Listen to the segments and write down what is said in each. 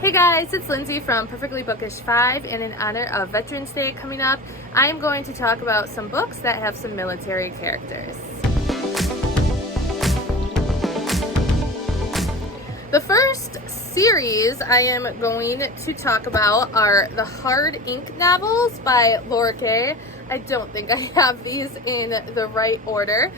Hey guys, it's Lindsay from Perfectly Bookish 5, and in honor of Veterans Day coming up, I am going to talk about some books that have some military characters. The first series I am going to talk about are the Hard Ink novels by Kaye. I don't think I have these in the right order,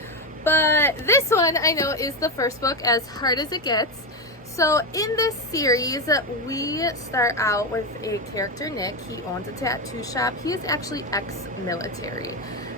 but this one I know is the first book, As Hard as It Gets. So in this series, we start out with a character, Nick. He owns a tattoo shop. He is actually ex-military,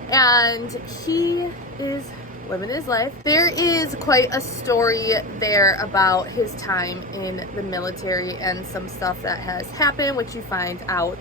and he is living his life. There is quite a story there about his time in the military and some stuff that has happened, which you find out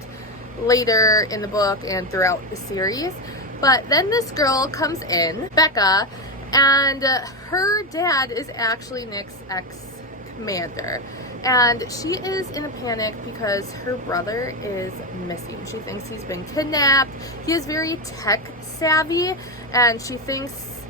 later in the book and throughout the series. But then this girl comes in, Becca, and her dad is actually Nick's ex-commander, and she is in a panic because her brother is missing. She thinks he's been kidnapped. He is very tech savvy, and she thinks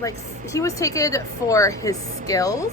like he was taken for his skills.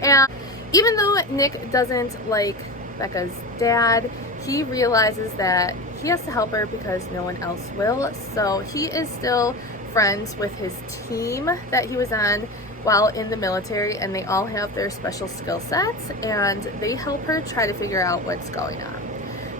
And even though Nick doesn't like Becca's dad, he realizes that he has to help her because no one else will. So he is still friends with his team that he was on while in the military, and they all have their special skill sets, and they help her try to figure out what's going on.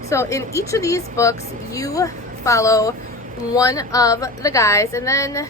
So in each of these books, you follow one of the guys, and then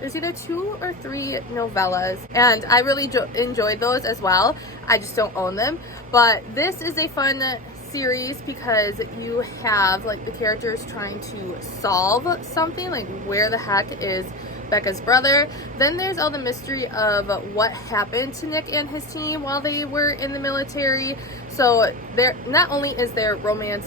there's either 2 or 3 novellas, and I really enjoyed those as well. I just don't own them, but this is a fun series because you have like the characters trying to solve something, like where the heck is Becca's brother. Then there's all the mystery of what happened to Nick and his team while they were in the military. So there not only is there romance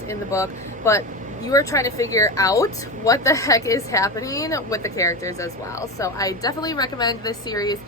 in the book, but you are trying to figure out what the heck is happening with the characters as well. So I definitely recommend this series,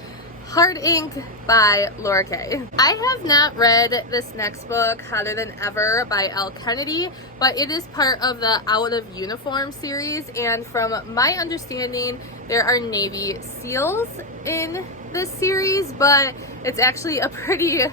Hard Ink by Kaye. I have not read this next book, Hotter Than Ever by Elle Kennedy, but it is part of the Out of Uniform series, and from my understanding, there are Navy SEALs in this series, but it's actually a pretty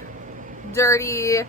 dirty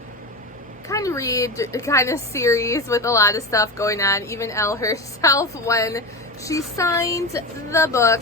kind of series with a lot of stuff going on. Even Elle herself, when she signed the book,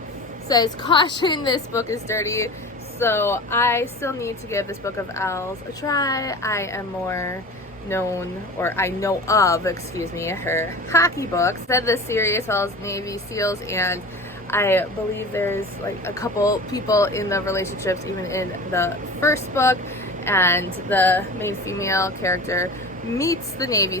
says, caution, this book is dirty. So I still need to give this book of Elle's a try. I am more known, or I know of, her hockey books. Said this series follows Navy SEALs, and I believe there's like a couple people in the relationships even in the first book, and the main female character meets the Navy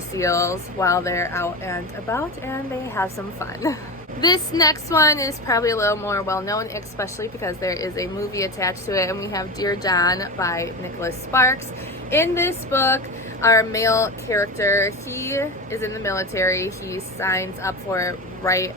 SEALs while they're out and about, and they have some fun. This next one is probably a little more well-known, especially because there is a movie attached to it, and we have Dear John by Nicholas Sparks. In this book, our male character, he is in the military. He signs up for it right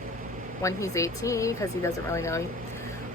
when he's 18 because he doesn't really know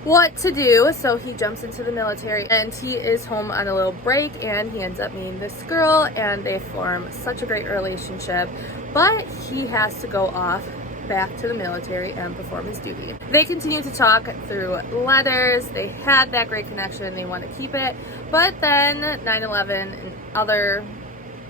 what to do, so he jumps into the military, and he is home on a little break, and he ends up meeting this girl, and they form such a great relationship, but he has to go off back to the military and perform his duty. They continue to talk through letters. They had that great connection. They want to keep it, but then 9/11 and other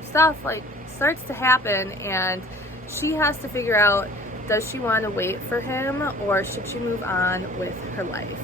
stuff like starts to happen, and she has to figure out, does she want to wait for him, or should she move on with her life?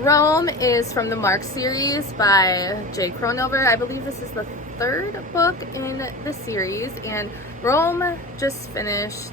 Rome is from the Mark series by Jay Crownover. I believe this is the 3rd book in the series, and Rome just finished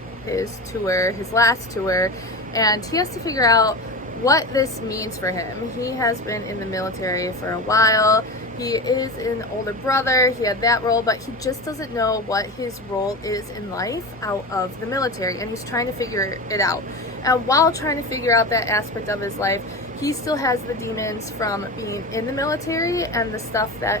his tour, his last tour, and he has to figure out what this means for him. He has been in the military for a while. He is an older brother. He had that role, but he just doesn't know what his role is in life out of the military, and he's trying to figure it out. And while trying to figure out that aspect of his life, he still has the demons from being in the military and the stuff that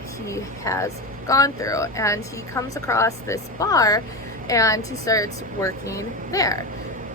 he has gone through. And he comes across this bar, and he starts working there.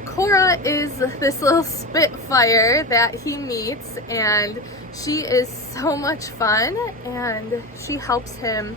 Cora is this little spitfire that he meets, and she is so much fun, and she helps him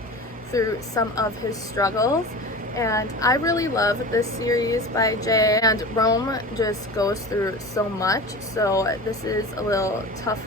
through some of his struggles. And I really love this series by Jay, and Rome just goes through so much, so this is a little tough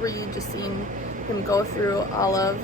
read, just seeing him go through all of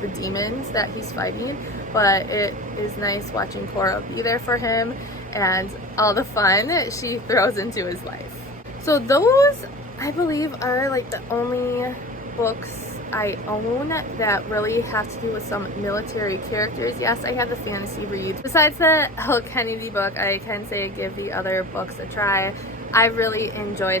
the demons that he's fighting, but it is nice watching Cora be there for him and all the fun she throws into his life. So those, I believe, are like the only books I own that really have to do with some military characters. Yes, I have the fantasy read. Besides the Elle Kennedy book, I can say give the other books a try. I really enjoy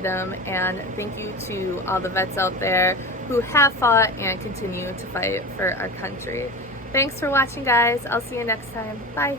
them, and thank you to all the vets out there who have fought and continue to fight for our country. Thanks for watching, guys. I'll see you next time. Bye.